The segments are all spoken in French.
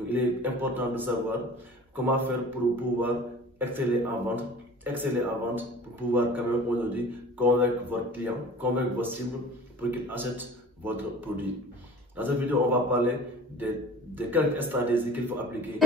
Donc il est important de savoir comment faire pour pouvoir exceller en vente, pour pouvoir quand même aujourd'hui convaincre votre client, convaincre vos cibles pour qu'ils achètent votre produit. Dans cette vidéo, on va parler de quelques stratégies qu'il faut appliquer.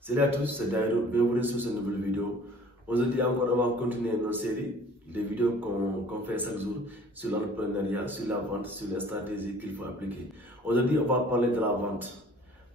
Salut à tous, c'est Dairo, bienvenue sur cette nouvelle vidéo. Aujourd'hui encore, on va continuer notre série de vidéos qu'on fait chaque jour sur l'entrepreneuriat, sur la vente, sur les stratégies qu'il faut appliquer. Aujourd'hui, on va parler de la vente.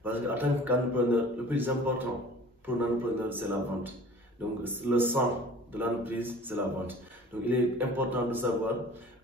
Parce qu'en tant qu'entrepreneur, le plus important pour un entrepreneur, c'est la vente. Donc, le sang de l'entreprise, c'est la vente. Donc, il est important de savoir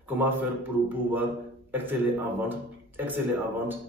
comment faire pour pouvoir exceller en vente,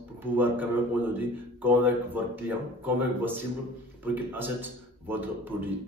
pour pouvoir quand même aujourd'hui convaincre votre client, convaincre vos cibles pour qu'ils achètent votre produit.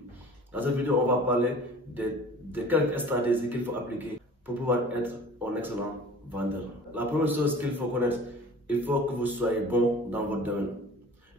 Dans cette vidéo, on va parler de quelques stratégies qu'il faut appliquer pour pouvoir être un excellent vendeur. La première chose qu'il faut connaître, il faut que vous soyez bon dans votre domaine.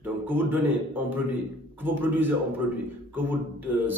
Donc, que vous donnez un produit, que vous produisez un produit, que vous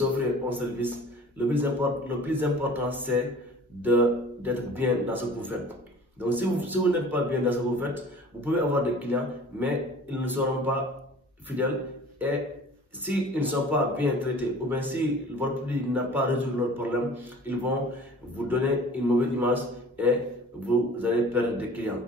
offrez un service, le plus important, c'est d'être bien dans ce que vous faites. Donc, si vous n'êtes pas bien dans ce que vous faites, vous pouvez avoir des clients, mais ils ne seront pas fidèles. Et s'ils ne sont pas bien traités, ou bien si votre produit n'a pas résolu leur problème, ils vont vous donner une mauvaise image et vous allez perdre des clients.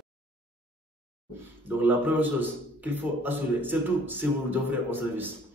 Donc, la première chose qu'il faut assurer, surtout si vous offrez un service,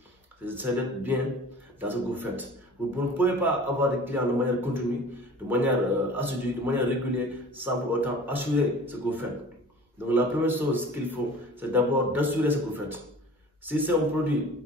c'est d'être bien dans ce que vous faites. Vous ne pouvez pas avoir des clients de manière continue, de manière assidue, de manière régulière, sans pour autant assurer ce que vous faites. Donc, la première chose qu'il faut, c'est d'abord d'assurer ce que vous faites. Si c'est un produit,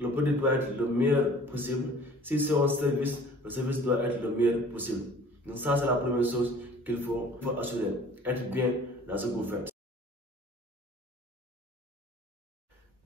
le produit doit être le meilleur possible. Si c'est un service, le service doit être le meilleur possible. Donc, ça, c'est la première chose qu'il faut assurer. Être bien dans ce que vous faites.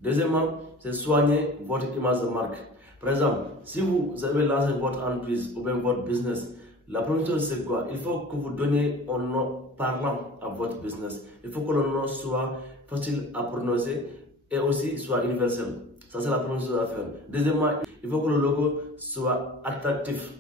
Deuxièmement, c'est soigner votre image de marque. Par exemple, si vous avez lancé votre entreprise ou bien votre business, la première chose c'est quoi? Il faut que vous donniez un nom parlant à votre business. Il faut que le nom soit facile à prononcer et aussi soit universel. Ça, c'est la première chose à faire. Deuxièmement, il faut que le logo soit attractif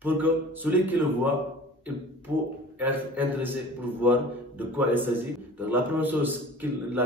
pour que celui qui le voit, il peut être intéressé pour voir de quoi il s'agit. Donc, la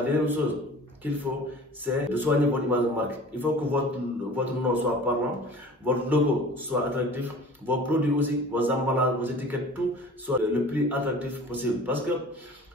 deuxième chose qu'il faut, c'est de soigner votre image de marque. Il faut que votre nom soit parlant, votre logo soit attractif, vos produits aussi, vos emballages, vos étiquettes, tout soit le plus attractif possible. Parce que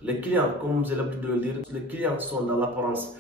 les clients, comme j'ai l'habitude de le dire, les clients sont dans l'apparence.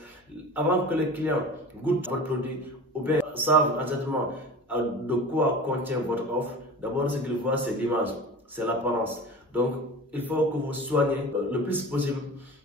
Avant que les clients goûtent votre produit ou bien savent exactement de quoi contient votre offre, d'abord ce qu'ils voient, c'est l'image, c'est l'apparence. Donc, il faut que vous soignez le plus possible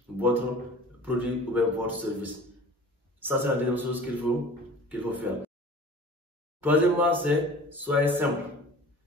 votre produit ou bien votre service. Ça, c'est la deuxième chose qu'il faut faire. Troisièmement, c'est soyez simple.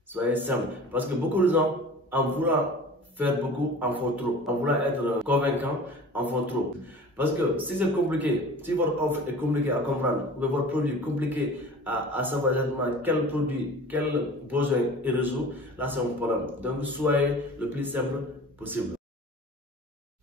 Soyez simple. Parce que beaucoup de gens, en voulant faire beaucoup, en font trop. En voulant être convaincant, en font trop. Parce que si c'est compliqué, si votre offre est compliquée à comprendre, ou votre produit est compliqué à savoir exactement quel produit, quel besoin il résout, là c'est un problème. Donc soyez le plus simple possible.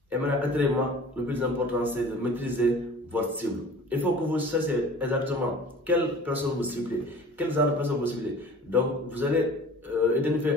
Et maintenant, quatrièmement, le plus important, c'est de maîtriser votre cible. Il faut que vous sachiez exactement quelle personne vous ciblez, quel genre de personne vous ciblez. Donc, vous allez identifier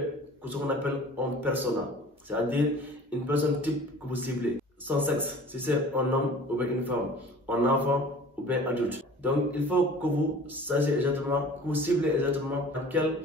ce qu'on appelle un persona, c'est-à-dire une personne type que vous ciblez. Son sexe, si c'est un homme ou bien une femme, un enfant ou bien adulte. Donc, il faut que vous sachiez exactement, que vous ciblez exactement quelle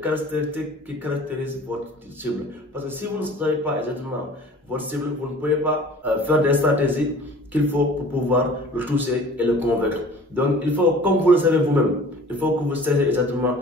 caractéristiques qui caractérisent votre cible. Parce que si vous ne savez pas exactement votre cible, vous ne pouvez pas faire des stratégies qu'il faut pour pouvoir le toucher et le convaincre. Donc, il faut, comme vous le savez vous-même, il faut que vous sachiez exactement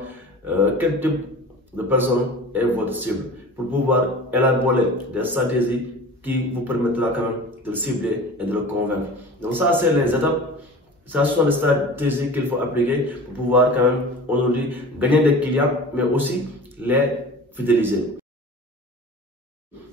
quel type de personne est votre cible pour pouvoir élaborer des stratégies qui vous permettra quand même de le cibler et de le convaincre. Donc ça, c'est les étapes, ça sont les stratégies qu'il faut appliquer pour pouvoir quand même aujourd'hui gagner des clients, mais aussi les fidéliser.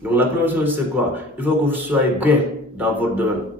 Donc la première chose, c'est quoi? Il faut que vous soyez bien dans votre domaine.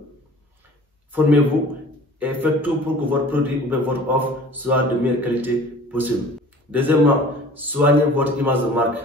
Formez-vous et faites tout pour que votre produit ou votre offre soit de meilleure qualité possible. Deuxièmement, soignez votre image de marque.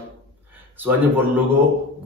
Soignez votre logo,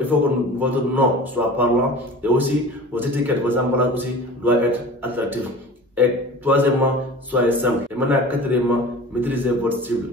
il faut que votre nom soit parlant et aussi vos étiquettes, vos emballages aussi doivent être attractifs. Et troisièmement, soyez simple. Et maintenant, quatrièmement, maîtrisez votre cible.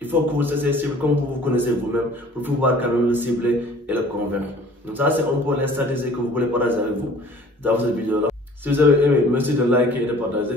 Il faut que vous sachiez cible comme vous vous connaissez vous-même pour pouvoir quand même le cibler et le convaincre. Donc ça, c'est un peu les stratégies que vous voulez partager avec vous dans cette vidéo-là. Si vous avez aimé, merci de liker et de partager.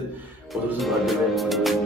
On se retrouve à demain.